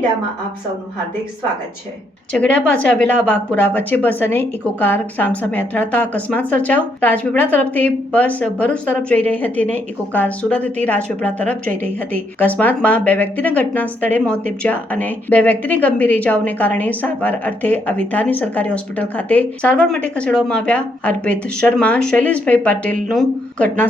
મીડિયામાં આપ સૌનું હાર્દિક સ્વાગત છે। ઝઘડિયા પાસે આવેલા બાગપુરા વચ્ચે બસ અને ઇકો કાર સામસામે અથડાતા અકસ્માત સર્જાયો। રાજપીપળા તરફથી બસ ભરૂચ તરફ જઈ રહી હતી અને ઇકો કાર સુરતથી રાજપીપળા તરફ જઈ રહી હતી। અકસ્માતમાં બે વ્યક્તિના ઘટના સ્થળે મોત નીપજ્યા અને બે વ્યક્તિને ગંભીર ઇજાઓને કારણે સારવાર અર્થે અવિધાની સરકારી હોસ્પિટલ ખાતે સારવાર માટે ખસેડવામાં આવ્યા। અર્પિત શર્મા શૈલેષભાઈ પટેલનું ઘટના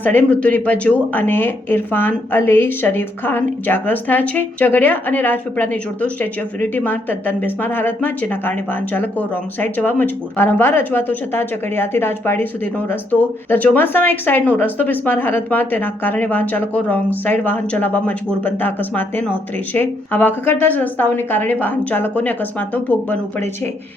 સ્થળે મૃત્યુ નીપજ્યું અને ઇરફાન અલી શરીફ ખાન ઇજાગ્રસ્ત થયા છે। ઝઘડિયા અને રાજપીપળાને જોડતો સ્ટેચ્યુ ઓફ યુનિટી માર્ગ તદ્દન બિસ્માર હાલતમાં, જેના કારણે વાહન ચાલકો રોંગ સાઈડ જવા મજબૂર। વારંવાર રજૂઆતો છતાં ઝઘડિયાથી રાજપાડી સુધીનો રસ્તો દર ચોમાસામાં એક સાઈડનો રસ્તો બિસ્માર હાલતમાં, તેના કારણે વાહન ચાલકો રોંગ સાઈડ વાહન ચલાવવા મજબૂર બનતા અકસ્માતને નોંધ છે। આવા ખખડધજ રસ્તાઓને કારણે વાહન ચાલકોને અકસ્માતનો ભોગ બનવું પડે છે।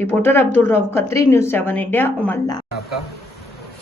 Reporter Abdul Rauf Khatri, news 7 India, Umalla. आपका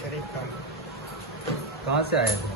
शरीफ खान कहाँ से आए थे?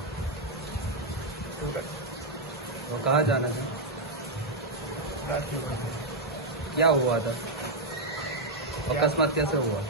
वो कहाँ जाना था? राजपीपला। क्या हुआ था? अकस्मात कैसे हुआ?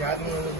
याद नहीं,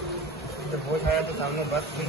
जब वो आया तो सामने बस थी,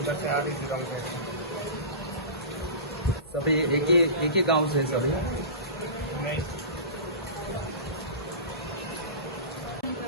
उधर से आ रही थी रंग से। सभी एक ही गांव से सभी नहीं,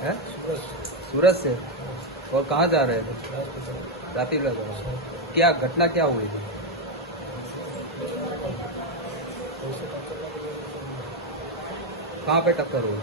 है? सूरत से। और कहाँ जा रहे थे? रातीपला जा रहे थे। क्या घटना क्या हुई थी? कहाँ पे टक्कर हुई?